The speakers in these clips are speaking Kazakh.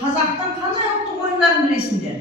Қазақтың қандай ұлттық ойындарын білесіңдер?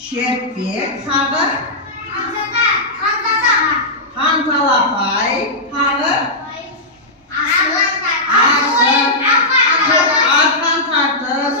Шертпек, тағы? Қанталапай, тағы? Арқан тартыс,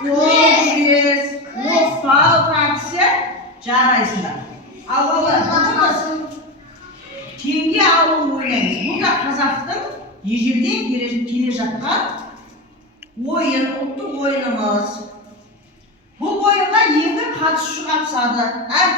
күрес, оқтау тартысы жарайсыңдар. Ал балалар, теңге алу ойнаймыз. Бұл да қазақтың ежелден келе жатқан ойын, ұлттық ойынымыз. Бұл ойынға екі қатысушы қатысады. Әр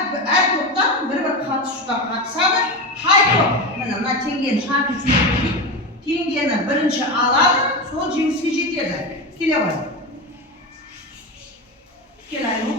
топтан бір-бір қатысушыдан қатысады. Қай топ? Мына теңгені шарты түсіндіріп, теңгені бірінші алады, сол жеңіске жетеді. Келе ғой. Кел айну.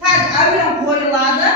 Қазір әуен қойылады.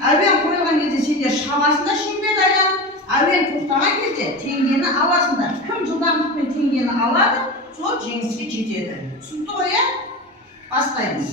Әуен қойылған кезде сендер шамасында шеңбер айналып, әуен тоқтаған кезде теңгені аласыңдар. Кім жылдамдықпен теңгені алады, сол жеңіске жетеді. Түсінді ғой, иә? Бастаймыз.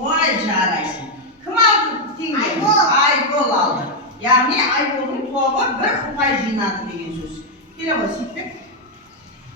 Ой, жарайсың. Кім алды теңгені? Айбол алды. Яғни Айболдың тобы бір ұпай жинады деген сөз. Келе ғой, Сейітбек.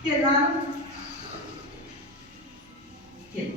Кел, ағым. Кел.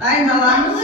Дайындаламыз.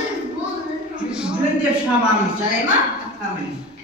Жөндеп шабамыз, жарай ма?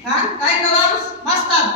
Дайындаламыз. Бастады.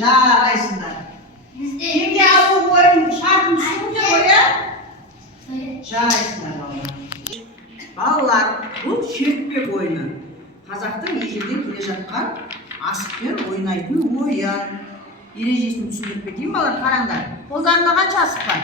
Жарайсыңдар. Теңге алу ойын шартын түсіндіңдер ғой, иә? Жарайсыңдар балалар. Балалар, бұл шертпек ойыны. Қазақтың ежелден келе жатқан асықпен ойнайтын ойын. Ережесін түсіндіріп кетейін, балалар, қараңдар. Қолдарында қанша асық бар?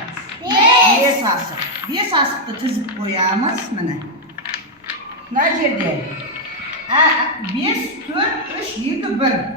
5 асық. 5 асықты тізіп қоямыз, міне. Мына жерде 5, 4, 3, 2, 1.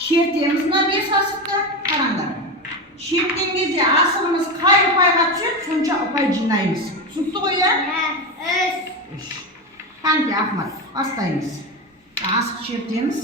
Шертеміз мына 5 асықты, қараңдар. Шерткен кезде асығымыз қай ұпайға түседі, сонша ұпай жинаймыз. Түсінді ғой, иә? 3. Қанке, Ахмат, бастаймыз. Асық шертеміз.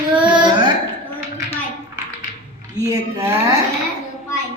4, 2,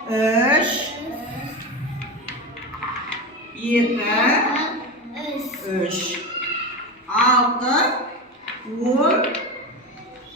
3, 2, 3, 6, 10,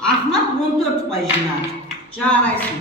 Ахмат 14 ұпай жинады. Жарайсың.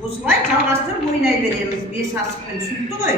Осылай жалғастырып ойнай береміз 5 асықпен, түсінді ғой?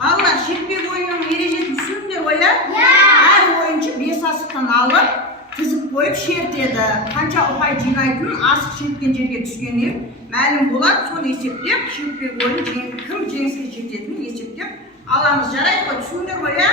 Балалар, шертпек ойынның ережесін түсіндіңдер ғой, иә? Әр ойыншы 5 асықтан алып, тізіп қойып шертеді. Қанша ұпай жинайтынын асық шерткен жерге түскеннен мәлім болады. Соны есептеп, шертпек ойын кім жеңіске жететінін есептеп аламыз. Жарайды ғой, түсіндіңдер ғой, иә?